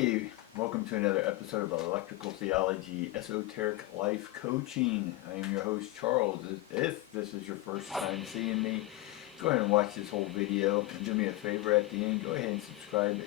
Hey, welcome to another episode of Electrical Theology, Esoteric Life Coaching. I am your host, Charles. If this is your first time seeing me, go ahead and watch this whole video and do me a favor at the end. Go ahead and subscribe,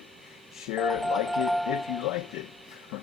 share it, like it if you liked it. Right?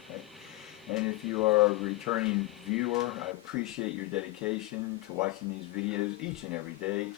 And if you are a returning viewer, I appreciate your dedication to watching these videos each and every day.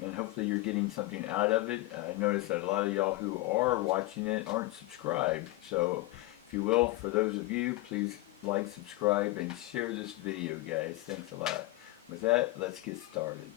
And hopefully you're getting something out of it. I noticed that a lot of y'all who are watching it aren't subscribed. So if you will, for those of you, please like, subscribe, and share this video, guys. Thanks a lot. With that, let's get started.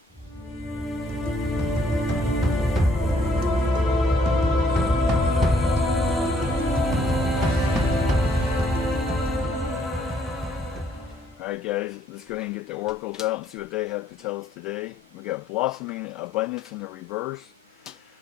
Alright guys, let's go ahead and get the oracles out and see what they have to tell us today. We got blossoming abundance in the reverse.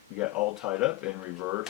We got all tied up in reverse.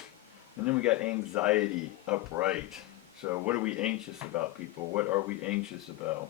And then we got anxiety upright. So what are we anxious about, people? What are we anxious about?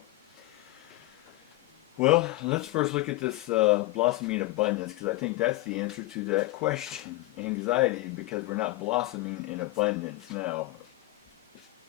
Well, let's first look at this blossoming abundance, because I think that's the answer to that question. Anxiety, because we're not blossoming in abundance. Now,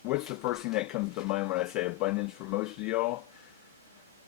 what's the first thing that comes to mind when I say abundance for most of y'all?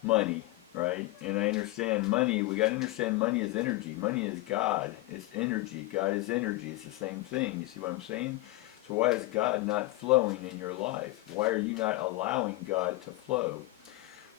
Money, right? And I understand money, we got to understand money is energy. Money is God. It's energy. God is energy. It's the same thing. You see what I'm saying? So why is God not flowing in your life? Why are you not allowing God to flow?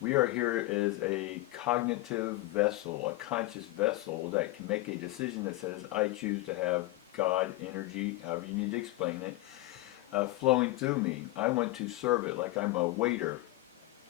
We are here as a cognitive vessel, a conscious vessel that can make a decision that says, I choose to have God, energy, however you need to explain it, flowing through me. I want to serve it like I'm a waiter,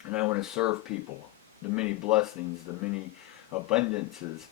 and I want to serve people. The many blessings, the many abundances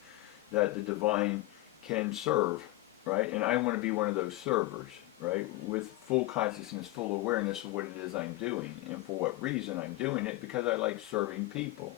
that the divine can serve, right? And I want to be one of those servers, right? With full consciousness, full awareness of what it is I'm doing and for what reason I'm doing it, because I like serving people,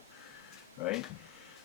right?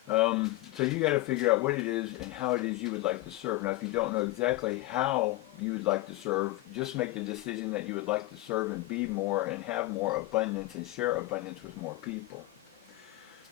So you got to figure out what it is and how it is you would like to serve. Now, if you don't know exactly how you would like to serve, just make the decision that you would like to serve and be more and have more abundance and share abundance with more people.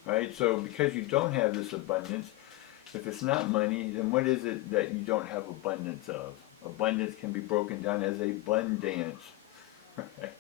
Right? So because you don't have this abundance, if it's not money, then what is it that you don't have abundance of? Abundance can be broken down as a bun dance. Right?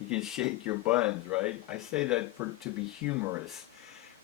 You can shake your buns, right? I say that to be humorous,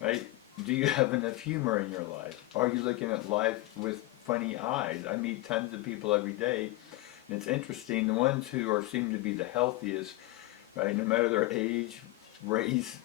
right? Do you have enough humor in your life? Are you looking at life with funny eyes? I meet tons of people every day, and it's interesting, the ones who seem to be the healthiest, right, no matter their age, race,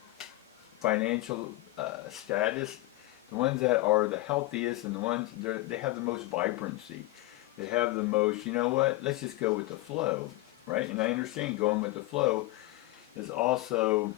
financial status, the ones that are the healthiest and the ones, they have the most vibrancy. They have the most, you know what, let's just go with the flow, right? And I understand going with the flow is also,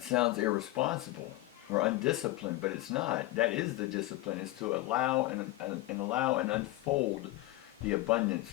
sounds irresponsible or undisciplined, but it's not. That is the discipline, is to allow and unfold the abundance,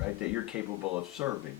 right, that you're capable of serving.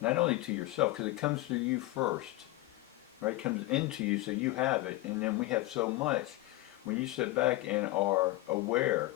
Not only to yourself, because it comes through you first, right? It comes into you, so you have it, and then we have so much. When you sit back and are aware,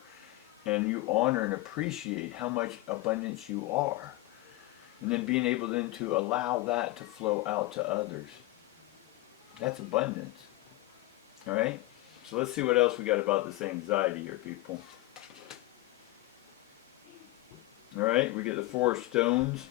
and you honor and appreciate how much abundance you are, and then being able then to allow that to flow out to others, that's abundance. All right? So let's see what else we got about this anxiety here, people. All right, we get the 4 stones.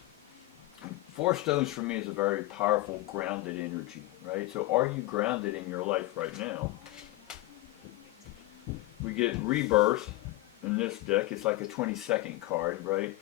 4 stones for me is a very powerful grounded energy, right? So are you grounded in your life right now? We get rebirth in this deck. It's like a 22nd card, right?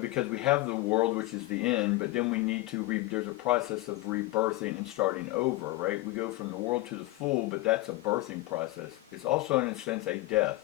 Because we have the world, which is the end, but then we need to, there's a process of rebirthing and starting over, right? We go from the world to the full, but that's a birthing process. It's also, in a sense, a death.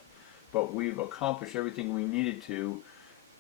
But we've accomplished everything we needed to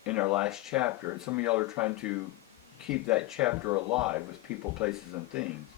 in our last chapter. And some of y'all are trying to keep that chapter alive with people, places, and things.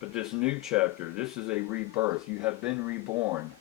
But this new chapter, this is a rebirth. You have been reborn,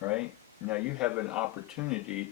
right? Now you have an opportunity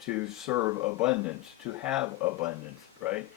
to serve abundance, to have abundance, right?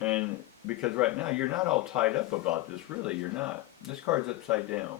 And because right now you're not all tied up about this, really, you're not. This card's upside down,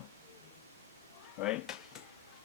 right?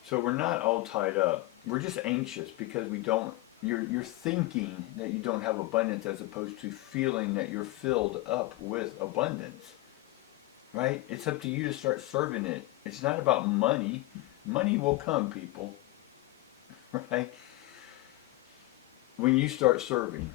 So we're not all tied up. We're just anxious because we don't, you're thinking that you don't have abundance as opposed to feeling that you're filled up with abundance, right? It's up to you to start serving it. It's not about money. Money will come, people, right? When you start serving,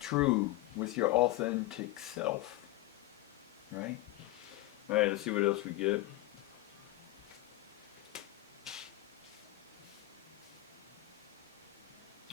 true with your authentic self, right? All right, let's see what else we get.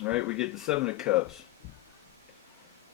All right, we get the Seven of Cups.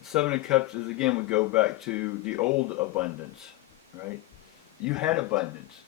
The Seven of Cups is, again, we go back to the old abundance, right? You had abundance.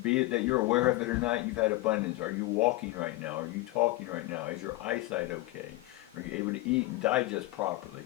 Be it that you're aware of it or not, you've had abundance. Are you walking right now? Are you talking right now? Is your eyesight okay? Are you able to eat and digest properly,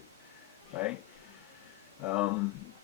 right?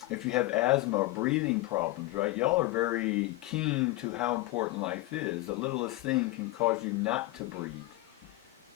If you have asthma or breathing problems, right? Y'all are very keen to how important life is. The littlest thing can cause you not to breathe,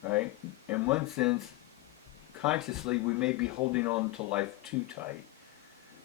right? In one sense, consciously, we may be holding on to life too tight,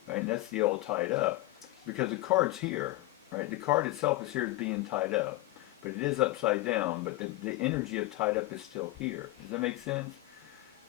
right? And that's the all tied up. Because the card's here, right? The card itself is here as being tied up. But it is upside down, but the energy of tied up is still here. Does that make sense?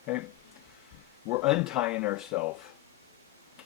Okay? We're untying ourselves,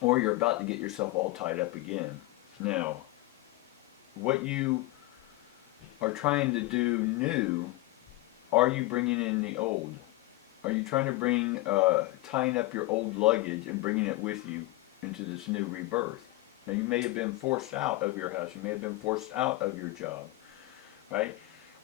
or you're about to get yourself all tied up again. Now, what you are trying to do new, are you bringing in the old? Are you trying to bring, tying up your old luggage and bringing it with you into this new rebirth? Now, you may have been forced out of your house. You may have been forced out of your job, right?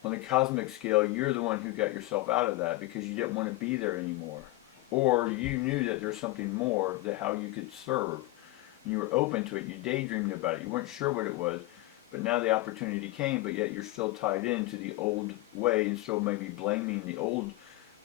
On the cosmic scale, you're the one who got yourself out of that because you didn't want to be there anymore. Or you knew that there's something more, that how you could serve. You were open to it. You daydreamed about it. You weren't sure what it was. But now the opportunity came, but yet you're still tied into the old way and still maybe blaming the old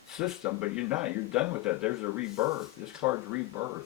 system, but you're not. You're done with that. There's a rebirth. This card's rebirth.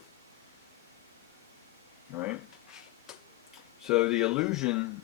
Right? So the illusion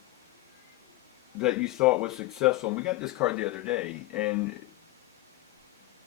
that you thought was successful, and we got this card the other day, and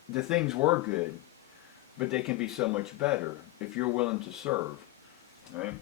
the things were good, but they can be so much better if you're willing to serve. Right?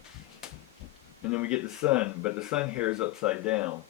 And then we get the sun, but the sun here is upside down.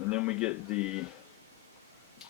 And then we get the,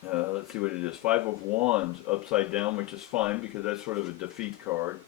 let's see what it is, Five of Wands upside down, which is fine because that's sort of a defeat card.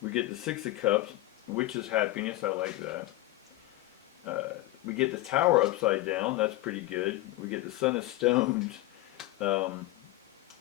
We get the Six of Cups, which is happiness. I like that. We get the Tower upside down. That's pretty good. We get the Son of Stones, or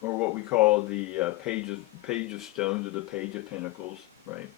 what we call the Page of Stones, or the Page of Pentacles, right?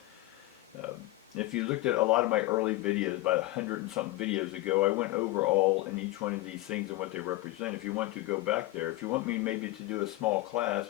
If you looked at a lot of my early videos, about 100 and something videos ago, I went over all in each one of these things and what they represent. If you want to go back there, if you want me maybe to do a small class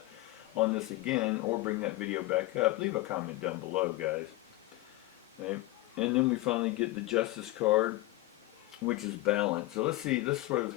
on this again, or bring that video back up, leave a comment down below, guys. Okay? And then we finally get the Justice card, which is balance. So let's see, let's sort of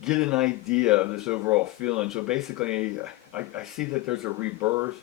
get an idea of this overall feeling. So basically, I see that there's a rebirth.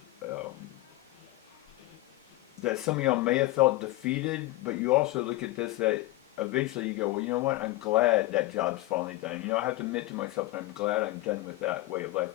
That some of y'all may have felt defeated, but you also look at this that eventually you go, well, you know what? I'm glad that job's finally done. You know, I have to admit to myself, I'm glad I'm done with that way of life.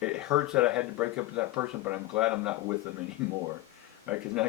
It hurts that I had to break up with that person, but I'm glad I'm not with them anymore, right? Because now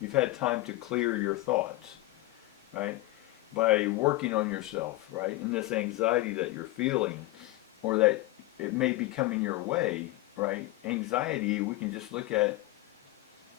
you've had time to clear your thoughts, right? By working on yourself, right? And this anxiety that you're feeling, or that it may be coming your way, right? Anxiety, we can just look at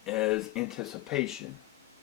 as anticipation,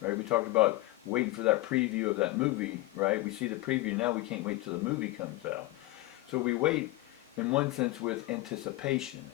right? We talked about waiting for that preview of that movie, right? We see the preview, now we can't wait till the movie comes out. So we wait, in one sense, with anticipation,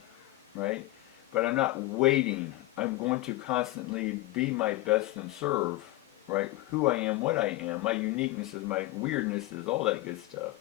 right? But I'm not waiting. I'm going to constantly be my best and serve, right? Who I am, what I am, my uniquenesses, my weirdnesses, all that good stuff,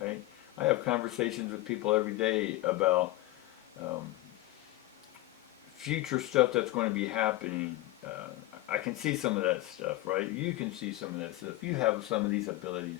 right? I have conversations with people every day about future stuff that's going to be happening. I can see some of that stuff, right? You can see some of that stuff. You have some of these abilities.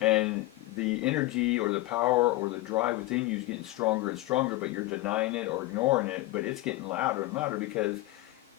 And the energy or the power or the drive within you is getting stronger and stronger, but you're denying it or ignoring it, but it's getting louder and louder because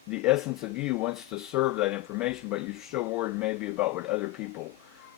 the essence of you wants to serve that information, but you're still worried maybe about what other people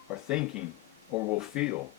are thinking or will feel,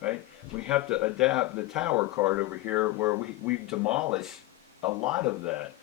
right? We have to adapt the Tower card over here where we've demolished a lot of that.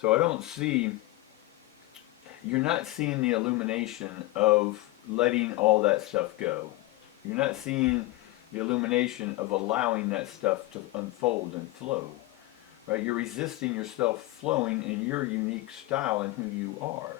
So I don't see, you're not seeing the illumination of letting all that stuff go. You're not seeing the illumination of allowing that stuff to unfold and flow. Right? You're resisting yourself flowing in your unique style and who you are.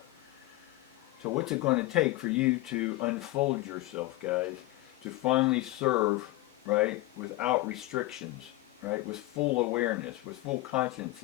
So what's it going to take for you to unfold yourself, guys, to finally serve, right, without restrictions, right, with full awareness, with full conscience,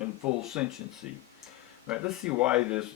and full sentiency. Right, let's see why this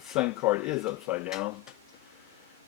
Sun card is upside down.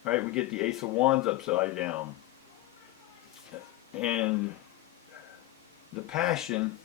Right, we get the Ace of Wands upside down. And the passion,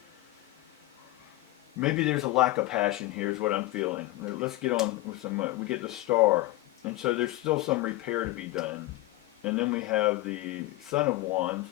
maybe there's a lack of passion here is what I'm feeling. Let's get on with some, we get the Star. And so there's still some repair to be done. And then we have the Son of Wands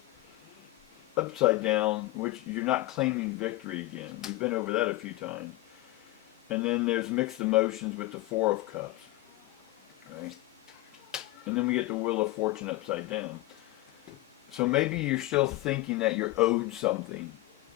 upside down, which you're not claiming victory again. We've been over that a few times. And then there's mixed emotions with the Four of Cups. Right? And then we get the Wheel of Fortune upside down. So maybe you're still thinking that you're owed something.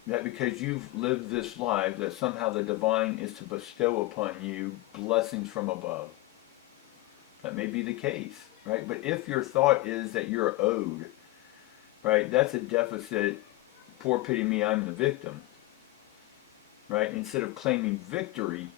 That because you've lived this life, that somehow the divine is to bestow upon you blessings from above. That may be the case, right? But if your thought is that you're owed, right, that's a deficit. Poor pity me, I'm the victim. Right? Instead of claiming victory,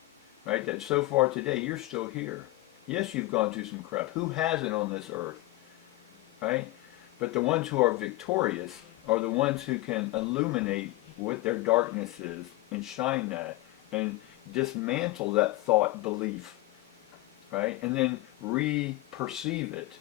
right, that so far today you're still here. Yes, you've gone through some crap. Who hasn't on this earth? Right? But the ones who are victorious are the ones who can illuminate what their darkness is and shine that and dismantle that thought belief. Right? And then re-perceive it.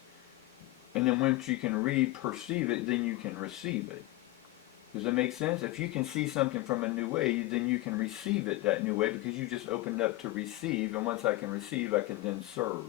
And then once you can re-perceive it, then you can receive it. Does that make sense? If you can see something from a new way, then you can receive it that new way because you just opened up to receive. And once I can receive, I can then serve.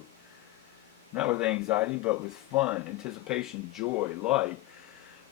Not with anxiety, but with fun, anticipation, joy, light,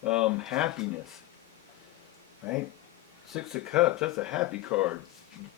happiness. Right? Six of Cups, that's a happy card.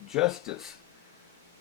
Justice,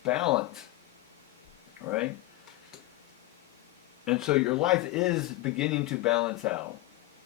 balance. Right? And so your life is beginning to balance out.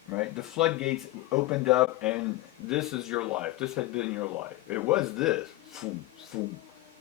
Right? The floodgates opened up and this is your life. This had been your life. It was this.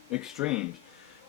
Extremes.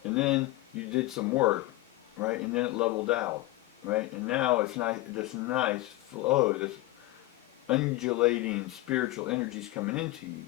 And then you did some work. Right? And then it leveled out. Right? And now it's this nice flow, this undulating spiritual energies coming into you.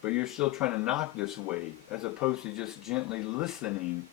But you're still trying to knock this wave as opposed to just gently listening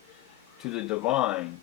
to the divine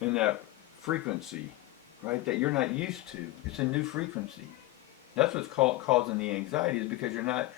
in that frequency. Right, that you're not used to. It's a new frequency. That's what's causing the anxiety, is because you're not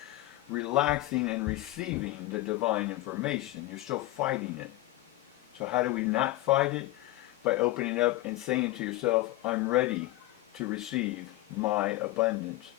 relaxing and receiving the divine information. You're still fighting it. So how do we not fight it? By opening up and saying to yourself, I'm ready to receive my abundance.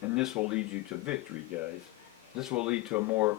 And this will lead you to victory, guys. This will lead to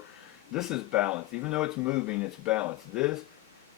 this is balance. Even though it's moving, it's balanced. This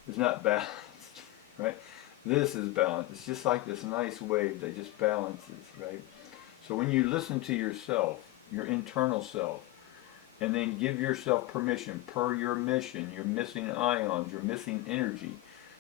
is not balanced, right? This is balance. It's just like this nice wave that just balances, right? So when you listen to yourself, your internal self, and then give yourself permission per your mission, you're missing ions, you're missing energy.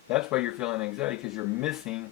That's why you're feeling anxiety, because you're missing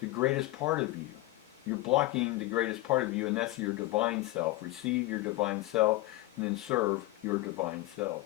the greatest part of you. You're blocking the greatest part of you, and that's your divine self. Receive your divine self, and then serve your divine self.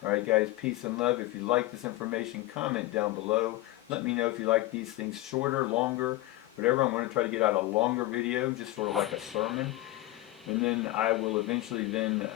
All right, guys, peace and love. If you like this information, comment down below. Let me know if you like these things shorter, longer, whatever. I'm going to try to get out a longer video, just sort of like a sermon. And then I will eventually then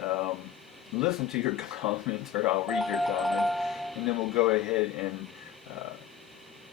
listen to your comments, or I'll read your comments. And then we'll go ahead and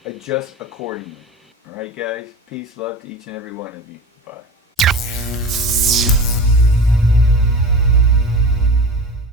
adjust accordingly. All right, guys? Peace, love to each and every one of you.